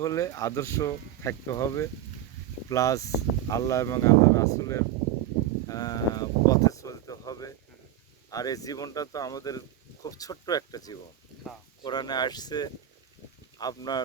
হলে আদর্শ থাকতে হবে, প্লাস আল্লাহ এবং আল্লাহ রাসূলের পথে চলতে হবে। আর এই জীবনটা তো আমাদের খুব ছোট্ট একটা জীবন। কোরআনে আসছে আপনার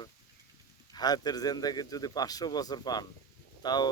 হায়াতের জিন্দেগি যদি 500 বছর পান, তাও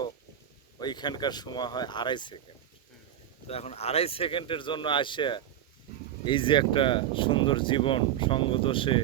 ওইখানকার সময় হয় 2.5 সেকেন্ড। তো এখন 2.5 সেকেন্ডের জন্য আসে এই যে একটা সুন্দর জীবন সঙ্গদোষে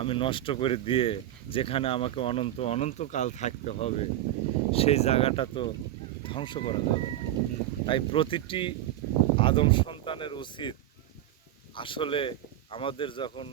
আমি নষ্ট করে দিয়ে যেখানে আমাকে অনন্ত অনন্তকাল থাকতে হবে, সেই জায়গাটা তো ধ্বংস করা যাবে না। তাই প্রতিটি আদম সন্তানের উচিত আসলে আমাদের যখন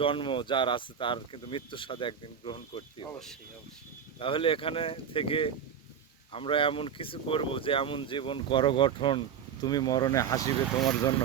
জন্ম যার আছে তার কিন্তু মৃত্যুর সাথে একদিন গ্রহণ করতে হবে। অবশ্যই অবশ্যই। তাহলে এখানে থেকে আমরা এমন কিছু করব যে এমন জীবন করো গঠন, তুমি মরণে হাসিবে তোমার জন্য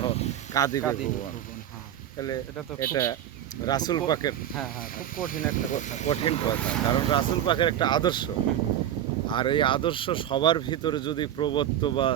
কাঁদিবে ভুবন। হ্যাঁ, তাহলে এটা তো এটা রাসূল পাকের হ্যাঁ হ্যাঁ খুব কঠিন একটা কথা। কঠিন কথা, কারণ রাসূল পাকের একটা আদর্শ। আর এই আদর্শ সবার ভিতরে যদি প্রবর্ত বা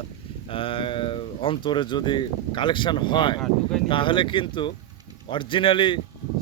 অন্তরে যদি কালেকশন হয়, হ্যাঁ, ঢুকাই নিতে তাহলে পারবে। কিন্তু অরিজিনালি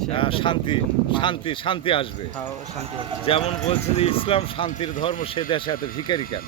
সে একটা শান্তি মানুষ। শান্তি শান্তি আসবে। হ্যাঁ, ও শান্তি হচ্ছে। যেমন বলছে যে ইসলাম শান্তির ধর্ম, সে দেশে এত ভিখারি কেন?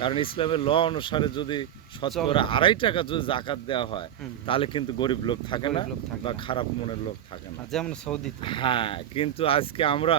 কারণ ইসলামের ল অনুসারে যদি শতকরা 2.5 টাকা যদি জাকাত দেওয়া হয়, তাহলে কিন্তু গরিব লোক থাকে না গরিব লোক থাকে বা না। খারাপ মনের লোক থাকে না। যেমন সৌদিতে। হ্যাঁ, কিন্তু আজকে আমরা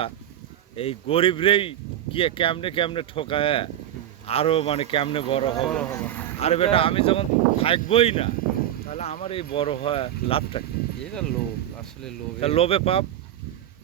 এই গরিবরেই কি কেমনে কেমনে ঠকায় আরো মানে কেমনে বড় হবে। বড় হবে। আরে বেটা, আমি যখন থাকবোই না, তাহলে আমার এই বড় হয় লাভটা কি? এটা লোভ, আসলে লোভ। তা লোভে পাপ,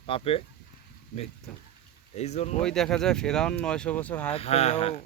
পাপে মৃত্যু। এই জন্য ওই দেখা যায় ফেরাউন 900 বছর হায়াত হ্যাঁ পেলেও হ্যাঁ,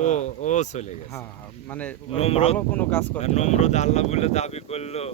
ও ও চলে গেছে। হ্যাঁ মানে নমরুদ ভালো কোনো কাজ করতে পারে না। নমরুদ আল্লাহ বলে দাবি করলো,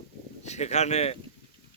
সেখানে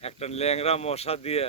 একটা ল্যাংড়া মশা দিয়ে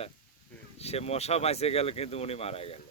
সে মশা বাঁচে গেল, কিন্তু উনি মারা গেল।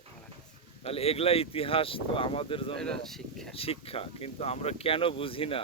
তাহলে এগুলা ইতিহাস তো আমাদের জন্য এটা শিক্ষা। শিক্ষা, কিন্তু আমরা কেন বুঝি না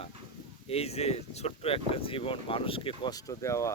এই যে ছোট্ট একটা জীবন, মানুষকে কষ্ট দেওয়া,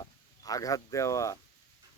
আঘাত দেওয়া,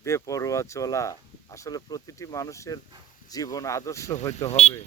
বেপরোয়া চলা। আসলে প্রতিটি মানুষের জীবন আদর্শ হইতে হবে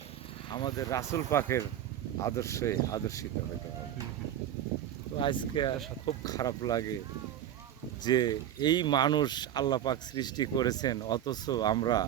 আমাদের রাসূল পাকের আদর্শে আদর্শিত হইতে হবে। তো আজকে খুব খারাপ লাগে যে এই মানুষ আল্লাহ পাক সৃষ্টি করেছেন, অথচ আমরা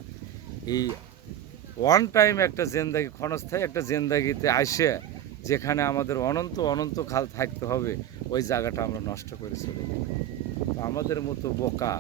এই ওয়ান টাইম একটা জিন্দাগি, ক্ষণস্থায়ী একটা জিন্দাগিতে আসে যেখানে আমাদের অনন্ত অনন্ত কাল থাকতে হবে, ওই জায়গাটা আমরা নষ্ট করে চলে যাই। তো আমাদের মতো বোকা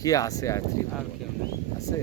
কে আছে আর আর কেউ নেই। আছে?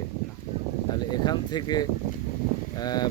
তাহলে এখান থেকে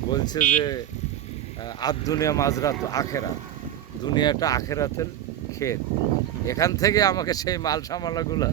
বলছে যে আর দুনিয়া মাজরাত আখেরাত, দুনিয়াটা আখেরাতের ক্ষেত। এখান থেকে আমাকে সেই মাল সামালাগুলো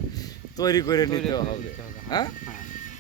তৈরি করে নিতে হবে। হ্যাঁ,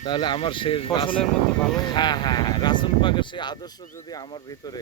তাহলে আমার সেই ফসলের মতো ভালো। হ্যাঁ হ্যাঁ হ্যাঁ, রাসূল পাকের সেই আদর্শ যদি আমার ভিতরে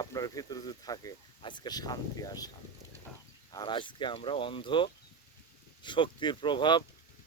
আপনার ভিতরে যদি থাকে, আজকে শান্তি আর শান্তি। আর আজকে আমরা অন্ধ শক্তির প্রভাব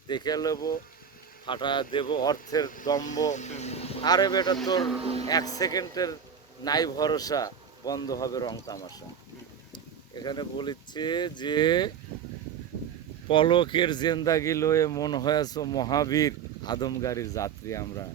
দেখে নেব, ফাটা দেব, অর্থের দম্ভ। আরে বেটা, তোর 1 সেকেন্ডের নাই ভরসা, বন্ধ হবে রং তামাশা। এখানে বলেছে যে পলকের জেন্দাগি লয়ে মন হয়েছ মহাবীর, আদমগাড়ির যাত্রী আমরা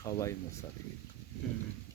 সবাই মুসাফির।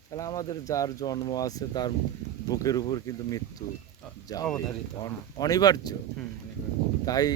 তাহলে আমাদের যার জন্ম আছে তার বুকের উপর কিন্তু মৃত্যু যাবে, অবধারিত। অনিবার্য। তাই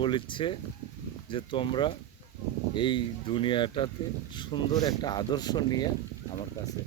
বলেছে যে তোমরা এই দুনিয়াটাতে সুন্দর একটা আদর্শ নিয়ে আমার কাছে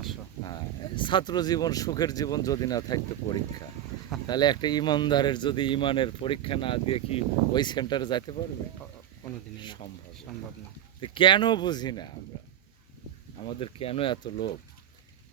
আসো। হ্যাঁ, ছাত্র জীবন সুখের জীবন যদি না থাকতো পরীক্ষা, তাহলে একটা ইমানদারের যদি ইমানের পরীক্ষা না দিয়ে কি ওই সেন্টারে যেতে পারবে? কোনোদিনই না, সম্ভব সম্ভব না। তো কেন বুঝি না আমরা, আমাদের কেন এত লোভ?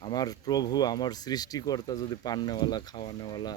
আমার প্রভু, আমার সৃষ্টিকর্তা যদি পান্নেওয়ালা, খাওয়ানেওয়ালা,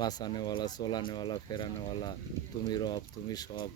বাঁচানেওয়ালা, চলানেওয়ালা, ফেরানেওয়ালা, তুমি রব, তুমি সব,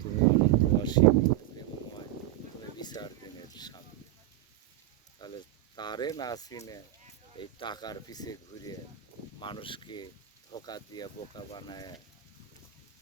তুমি অনন্ত অসীম, প্রেমময়, তুমি বিচার দিনের সামনে, তাহলে তারে না চিনে এই টাকার পিছে ঘুরে মানুষকে ধোকা দিয়ে বোকা বানায়,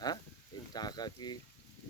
হ্যাঁ, এই টাকা কি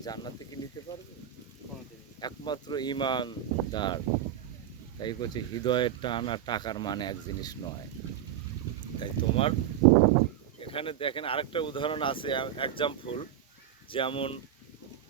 জান্নাতে কি নিতে পারবে? একমাত্র ইমানদার। তাই বলছে হৃদয়ের টান আর টাকার মানে এক জিনিস নয়। তাই তোমার এখানে দেখেন আরেকটা উদাহরণ আছে, এক্সাম্পল। যেমন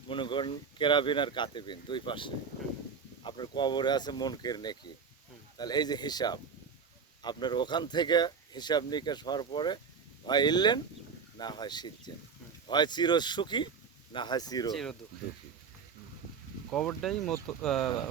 মনে করেন কেরাবিন আর কাতেবিন, দুই পাশে আপনার কবরে আছে মনকের নেকি। তাহলে এই যে হিসাব, আপনার ওখান থেকে হিসাব নিকাশ হওয়ার পরে হয় এলেন, না হয় সিদ্ধেন, হয় চির সুখী, না হয় চির দুঃখী। কবরটাই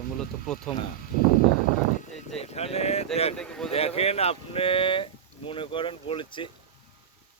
মূলত প্রথম হ্যাঁ। এই যে এখানে যেখান থেকে বোঝা যাবে- দেখেন আপনি মনে করেন বলেছে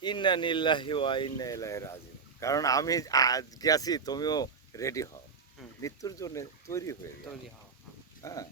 ইন্না নিল্লাহি ওয়া ইন্না ইলাইহি রাজিউন, কারণ আমি আজ গেছি, তুমিও রেডি হও, হুম। মৃত্যুর জন্য তৈরি হয়ে যাও। তৈরি হওয়া, হ্যাঁ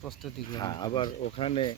প্রস্তুতি গ্রহণ হ্যাঁ, করা। আবার ওখানে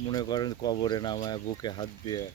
মনে করেন কবরে নামায় বুকে হাত দিয়ে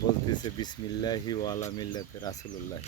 বলতেছে বিসমিল্লাহি ওয়ালা মিল্লাতে রাসূলুল্লাহ।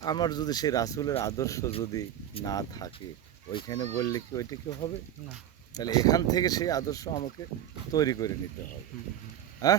আমার যদি সেই রাসূলের আদর্শ যদি না থাকে ওইখানে বললে কি ওইটা কি হবে? না। তাহলে এখান থেকে সেই আদর্শ আমাকে তৈরি করে নিতে হবে। হুম, হুম, হ্যাঁ,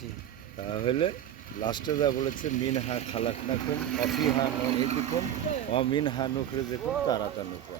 জি। তাহলে লাস্টে যা বলেছে মিনহা খালাকনাকুম অফিহা নুঈদুকুম ওয়া মিনহা নুখরিজুকুম তারাতান উখরা।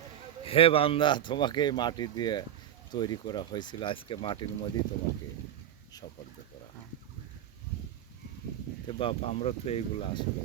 হে বান্দা, তোমাকে এই মাটি দিয়ে তৈরি করা হয়েছিল, আজকে মাটির মধ্যেই তোমাকে সপর্দ করা। হ্যাঁ। তো বাপ, আমরা তো এইগুলো আসলে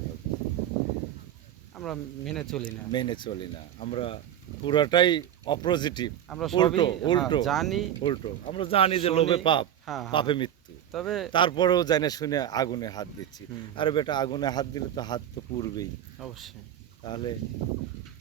আমরা মেনে চলি না। মেনে চলি না, আমরা পুরাটাই অপোজিটিভ, আমরা উল্টো সবই উল্টো জানি, উল্টো। আমরা জানি যে শুনি, লোভে পাপ, হ্যাঁ, হ্যাঁ। পাপে মৃত্যু, তবে তারপরেও জানে শুনে আগুনে হাত দিচ্ছি। হুম। আরে বেটা, আগুনে হাত দিলে তো হাত তো পুড়বেই, অবশ্যই তাহলে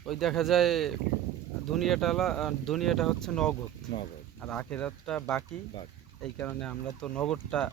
ওই দেখা যায় দুনিয়াটা হচ্ছে নগদ, নগদ আর আখিরাতটা বাকি। বাক। এই কারণে আমরা তো নগদটা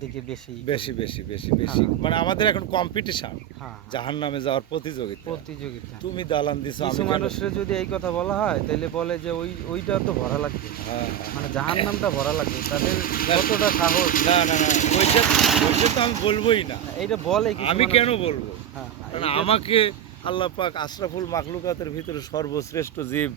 দিকে বেশি বেশি বেশি বেশি বেশি, হ্যাঁ। মানে আমাদের এখন কম্পিটিশন, হ্যাঁ, জাহান নামে যাওয়ার প্রতিযোগিতা। প্রতিযোগিতা। তুমি দালান দিছো, আমি কিছু কেন- মানুষের যদি এই কথা বলা হয় তাহলে বলে যে ওইটা তো ভরা লাগবে, হ্যাঁ, হ্যাঁ। মানে জাহান্নামটা ভরা লাগবে, তাদের কতটা সাহস। না না না, ওইটা ওইটা তো আমি বলবোই না, এইটা বলে কিছু আমি মানুষ। কেন বলবো? হ্যাঁ, কারণ এইটা- আমাকে আল্লাহ পাক আশরাফুল মাখলুকাতের ভিতরে সর্বশ্রেষ্ঠ জীব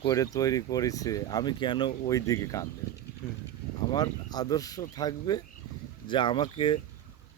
করে তৈরি করেছে, আমি কেন ওই দিকে কান দেব? হুম, আমার আদর্শ থাকবে যে আমাকে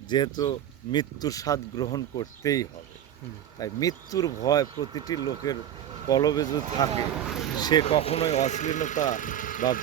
যেহেতু মৃত্যুর স্বাদ গ্রহণ করতেই হবে, হুম, তাই মৃত্যুর ভয় প্রতিটি লোকের কলবে যদি থাকে, সে কখনোই অশ্লীলতা বা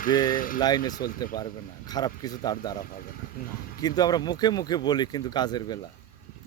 লাইনে চলতে পারবে না, খারাপ কিছু তার দ্বারা হবে না। না, কিন্তু আমরা মুখে মুখে বলি, কিন্তু কাজের বেলা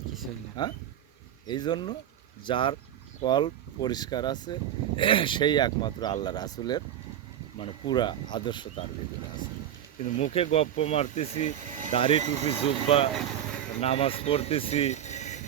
কিছুই না। হ্যাঁ, এই জন্য যার কল পরিষ্কার আছে সেই একমাত্র আল্লাহ রাসূলের মানে পুরা আদর্শ তার ভিতরে আছে। কিন্তু মুখে গপ্প মারতেছি, দাড়ি টুপি জুব্বা, নামাজ পড়তেছি,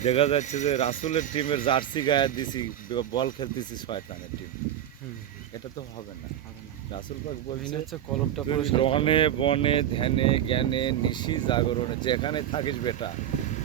দেখা যাচ্ছে যে রাসূলের টিমের জার্সি গায়ে দিছি, বল খেলতেছি শয়তানের টিম, হুম, এটা তো হবে না। হবে না। রাসূল পাক মেন বলছে হচ্ছে কলবটা তুই পরিষ্কার করো। রনে বনে ধ্যানে জ্ঞানে নিশি জাগরণে যেখানে থাকিস বেটা,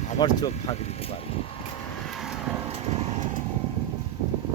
আমার চোখ ফাঁকি দিতে পারবে না।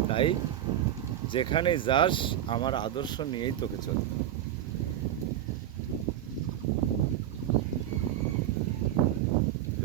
তাই যেখানে যাস আমার আদর্শ নিয়েই তোকে চলতে হবে।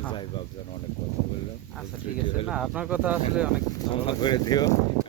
হ্যাঁ। যাই বাবজান, অনেক কথা বললাম, আচ্ছা, ভুল ঠিক ত্রুটি আছে। হলে না, আপনার কথা আসলে অনেক ভালো ক্ষমা লাগছে। করে দিও।